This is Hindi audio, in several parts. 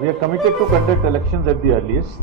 We are committed to conduct elections at the earliest.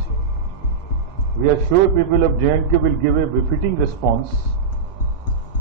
We are sure people of J&K will give a befitting response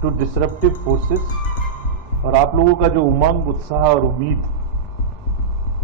to disruptive forces और आप लोगों का जो उमंग, उत्साह और उम्मीद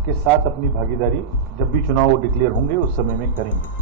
के साथ अपनी भागीदारी जब भी चुनाव डिक्लेयर होंगे उस समय में करेंगे।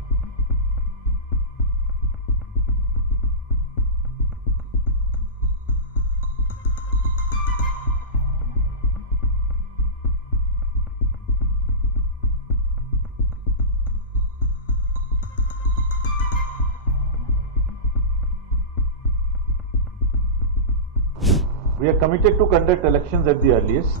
We are committed to conduct elections at the earliest.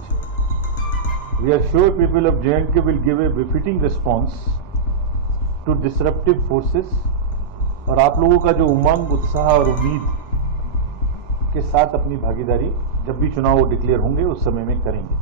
We are sure people of J&K will give a befitting response to disruptive forces और आप लोगों का जो उमंग, उत्साह और उम्मीद के साथ अपनी भागीदारी जब भी चुनाव डिक्लेयर होंगे उस समय में करेंगे।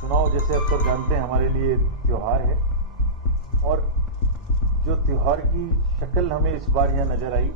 चुनाव जैसे आप सब जानते हैं हमारे लिए त्योहार है और जो त्योहार की शक्ल हमें इस बार यहाँ नजर आई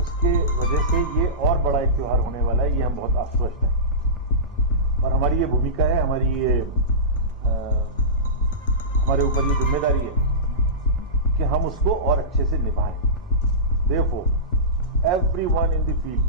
उसके वजह से ये और बड़ा एक त्योहार होने वाला है, ये हम बहुत आश्वस्त हैं और हमारी ये भूमिका है, हमारे ऊपर ये जिम्मेदारी है कि हम उसको और अच्छे से निभाएं। Therefore, everyone in the field,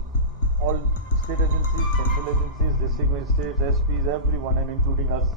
all state agencies, central agencies, district magistrates, SPs, everyone and including us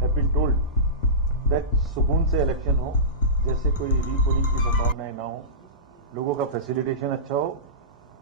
have been told that सुकून से इलेक्शन हो, जैसे कोई रीपोलिंग की संभावनाएं ना हो, लोगों का फैसिलिटेशन अच्छा हो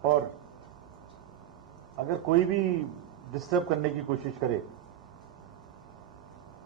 और अगर कोई भी डिस्टर्ब करने की कोशिश करे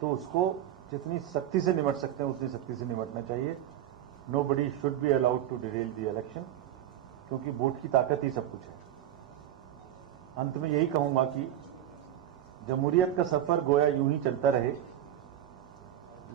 तो उसको जितनी सख्ती से निपट सकते हैं उतनी सख्ती से निपटना चाहिए। Nobody should be allowed to derail the election, क्योंकि वोट की ताकत ही सब कुछ है। अंत में यही कहूंगा कि जमहूरियत का सफर गोया यूं ही चलता रहे,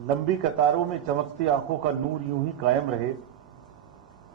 लंबी कतारों में चमकती आंखों का नूर यूं ही कायम रहे,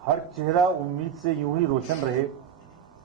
हर चेहरा उम्मीद से यूं ही रोशन रहे,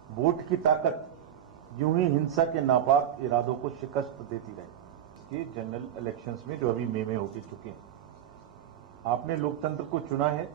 वोट की ताकत यूं ही हिंसा के नापाक इरादों को शिकस्त देती रहे। ये जनरल इलेक्शंस में जो अभी मई में होके चुके हैं, आपने लोकतंत्र को चुना है,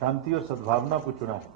शांति और सद्भावना को चुना है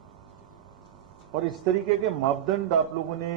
और इस तरीके के मापदंड आप लोगों ने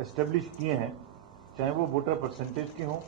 एस्टेब्लिश किए हैं, चाहे वो वोटर परसेंटेज के हों,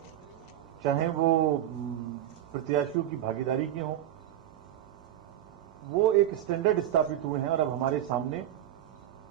चाहे वो प्रत्याशियों की भागीदारी के हों, वो एक स्टैंडर्ड स्थापित हुए हैं और अब हमारे सामने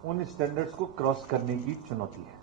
उन स्टैंडर्ड्स को क्रॉस करने की चुनौती है।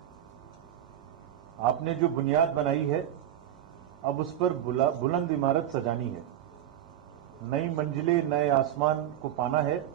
आपने जो बुनियाद बनाई है अब उस पर बुलंद इमारत सजानी है, नई मंजिलें, नए आसमान को पाना है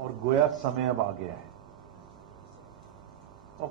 और गोया समय अब आ गया है और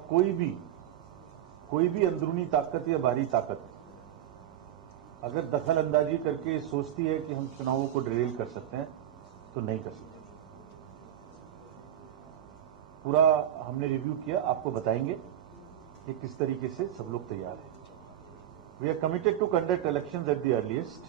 कोई भी अंदरूनी ताकत या बाहरी ताकत अगर दखल अंदाजी करके सोचती है कि हम चुनावों को डिरेल कर सकते हैं तो नहीं कर सकते। पूरा हमने रिव्यू किया, आपको बताएंगे कि किस तरीके से सब लोग तैयार हैं। We are committed to conduct elections at the earliest.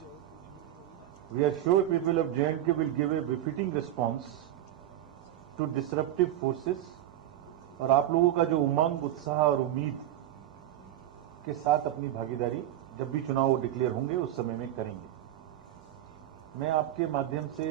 We are sure people of J&K will give a befitting response to disruptive forces और आप लोगों का जो उमंग, उत्साह और उम्मीद के साथ अपनी भागीदारी जब भी चुनाव डिक्लेयर होंगे उस समय में करेंगे। मैं आपके माध्यम से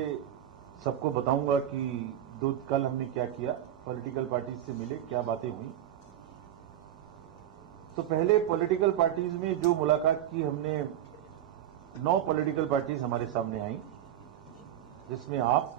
सबको बताऊंगा कि कल हमने क्या किया, पॉलिटिकल पार्टीज से मिले, क्या बातें हुई। तो पहले पॉलिटिकल पार्टीज में जो मुलाकात की हमने, 9 पॉलिटिकल पार्टीज हमारे सामने आई, जिसमें AAP,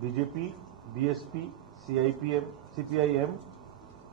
BJP, BSP, CPIM,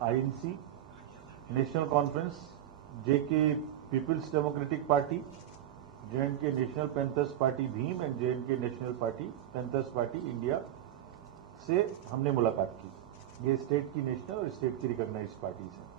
INC, National Conference, JK People's Democratic Party, J&K National Panthers Party Bhim and J&K National Party Panthers Party India से हमने मुलाकात की। ये स्टेट की नेशनल और स्टेट की रिकॉग्नाइज्ड पार्टीज हैं।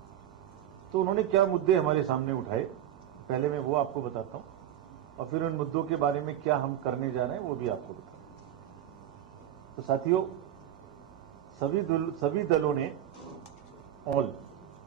तो उन्होंने क्या मुद्दे हमारे सामने उठाए, पहले मैं वो आपको बताता हूं और फिर उन मुद्दों के बारे में क्या हम करने जा रहे हैं वो भी आपको बताता हूं। तो साथियों, सभी दलों ने, ऑल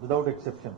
विदाउट एक्सेप्शन,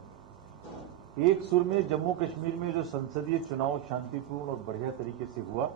एक सुर में जम्मू कश्मीर में जो संसदीय चुनाव शांतिपूर्ण और बढ़िया तरीके से हुआ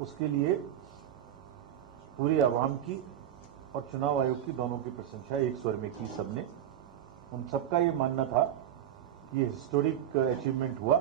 उसके लिए पूरी आवाम की और चुनाव आयोग की दोनों की प्रशंसा एक स्वर में की सबने। उन सबका ये मानना था कि ये हिस्टोरिक अचीवमेंट हुआ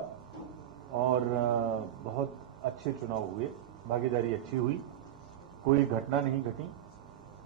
और बहुत अच्छे चुनाव हुए, भागीदारी अच्छी हुई, कोई घटना नहीं घटी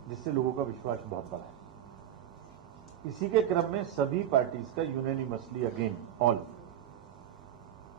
जिससे लोगों का विश्वास बहुत बढ़ा है। इसी के क्रम में सभी पार्टीज का यूनानिमसली अगेन ऑल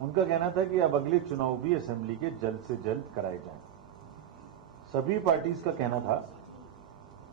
उनका कहना था कि अब अगले चुनाव भी असेंबली के जल्द से जल्द कराए जाएं। सभी पार्टीज का कहना था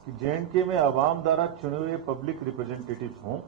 कि जे.एंड.के में अवाम द्वारा चुने हुए पब्लिक रिप्रेजेंटेटिव्स हों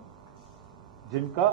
जिनका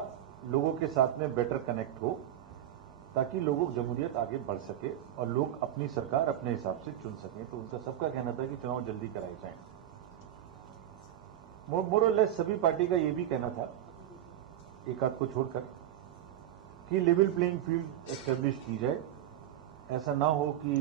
लोगों के साथ में बेटर कनेक्ट हो, ताकि लोगों जमहूरियत आगे बढ़ सके और लोग अपनी सरकार अपने हिसाब से चुन सकें। तो उनका सबका कहना था कि चुनाव जल्दी कराए जाएं। मोर और लेस सभी पार्टी का यह भी कहना था, एक आध को छोड़कर, कि लेवल प्लेइंग फील्ड एस्टेब्लिश की जाए। ऐसा ना हो कि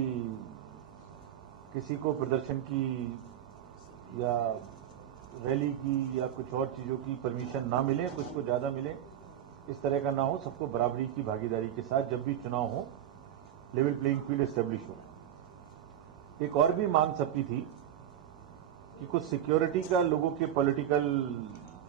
किसी को प्रदर्शन की या रैली की या कुछ और चीजों की परमिशन ना मिले, कुछ को ज्यादा मिले, इस तरह का ना हो। सबको बराबरी की भागीदारी के साथ जब भी चुनाव हो लेवल प्लेइंग फील्ड एस्टेब्लिश हो। एक और भी मांग सबकी थी कि कुछ सिक्योरिटी का लोगों के पॉलिटिकल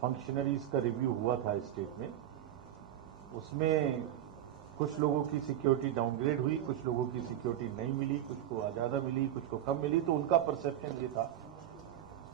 फंक्शनरीज का रिव्यू हुआ था स्टेट में, उसमें कुछ लोगों की सिक्योरिटी डाउनग्रेड हुई, कुछ लोगों की सिक्योरिटी नहीं मिली, कुछ को ज्यादा मिली, कुछ को कम मिली। तो उनका परसेप्शन ये था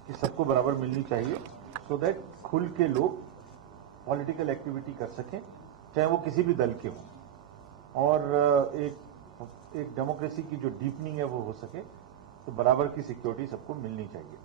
कि सबको बराबर मिलनी चाहिए, सो दैट खुल के लोग पॉलिटिकल एक्टिविटी कर सकें, चाहे वो किसी भी दल के हों, और एक डेमोक्रेसी की जो डीपनिंग है वो हो सके। तो बराबर की सिक्योरिटी सबको मिलनी चाहिए।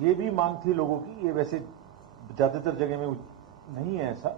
ये भी मांग थी लोगों की, ये वैसे ज्यादातर जगह में नहीं है ऐसा।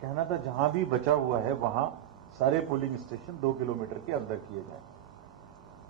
कहना था जहां भी बचा हुआ है वहां सारे पोलिंग स्टेशन 2 किलोमीटर के अंदर किए जाएं।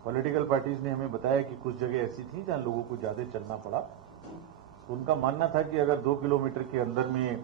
पॉलिटिकल पार्टीज ने हमें बताया कि कुछ जगह ऐसी थी जहां लोगों को ज्यादा चलना पड़ा, तो उनका मानना था कि अगर 2 किलोमीटर के अंदर में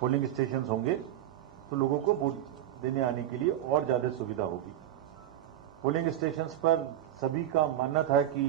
पोलिंग स्टेशन होंगे तो लोगों को वोट देने आने के लिए और ज्यादा सुविधा होगी। पोलिंग स्टेशन पर सभी का मानना था कि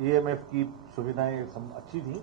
एएमएफ की सुविधाएं अच्छी थी,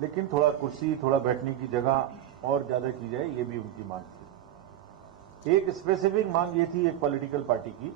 लेकिन थोड़ा कुर्सी, थोड़ा बैठने की जगह और ज्यादा की जाए, ये भी उनकी मांग थी। एक स्पेसिफिक मांग ये थी एक पॉलिटिकल पार्टी की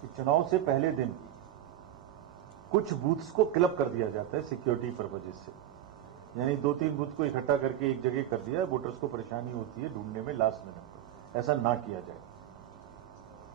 कि चुनाव से पहले दिन कुछ बूथ्स को क्लब कर दिया जाता है सिक्योरिटी पर्पजेज से, यानी 2-3 बूथ को इकट्ठा करके एक जगह कर दिया, वोटर्स को परेशानी होती है ढूंढने में लास्ट मिनट पर, ऐसा ना किया जाए।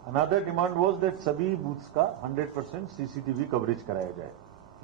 अनदर डिमांड वाज दैट सभी बूथ्स का 100% सीसीटीवी कवरेज कराया जाए।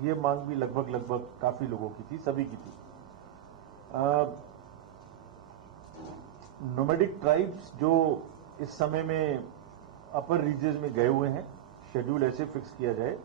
ये मांग भी लगभग काफी लोगों की थी, सभी की थी। नोमैडिक ट्राइब्स जो इस समय में अपर रीजन में गए हुए हैं, शेड्यूल ऐसे फिक्स किया जाए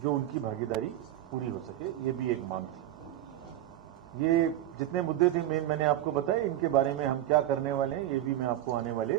जो उनकी भागीदारी पूरी हो सके, ये भी एक मांग थी। ये जितने मुद्दे थे मेन मैंने आपको बताए, इनके बारे में हम क्या करने वाले हैं ये भी मैं आपको आने वाले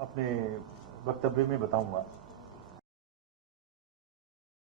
अपने वक्तव्य में बताऊंगा।